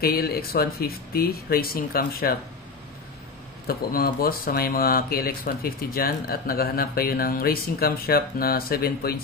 KLX 150 racing camshaft. Ito po mga boss, sa may mga KLX 150 dyan at naghahanap kayo ng racing camshaft na 7.7,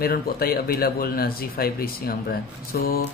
meron po tayo available na Z5 Racing ang brand. So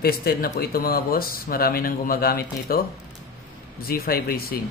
tested na po ito mga boss, marami nang gumagamit nito. Z5 Racing,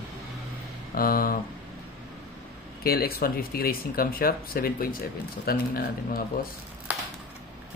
KLX 150 racing camshaft 7.7. So tanungin na natin mga boss.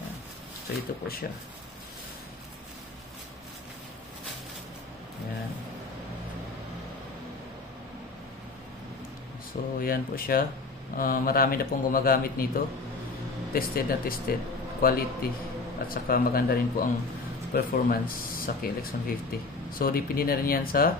Ayan. So ito po siya. Ayan. So yan po siya. Marami na pong gumagamit nito. Tested na tested. Quality. At saka maganda rin po ang performance sa KLX 150. So depende na rin yan sa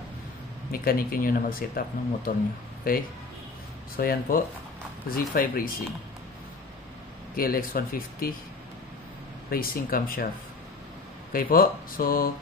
mekaniko nyo na mag-setup ng motor nyo. Okay? So yan po. Z5 Racing. KLX 150 racing camshaft. Okay po? So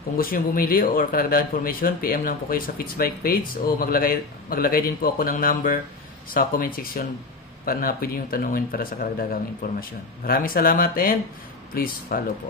kung gusto nyo bumili or karagdagan information, PM lang po kayo sa Fitz Bike page o maglagay din po ako ng number sa comment section para na pwede nyo tanungin para sa karagdagang informasyon. Maraming salamat and please follow po.